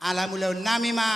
alamulaw nami ma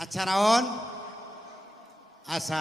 acaraon asa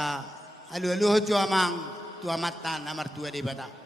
alu-aluho amang tuamatan amar tua di bata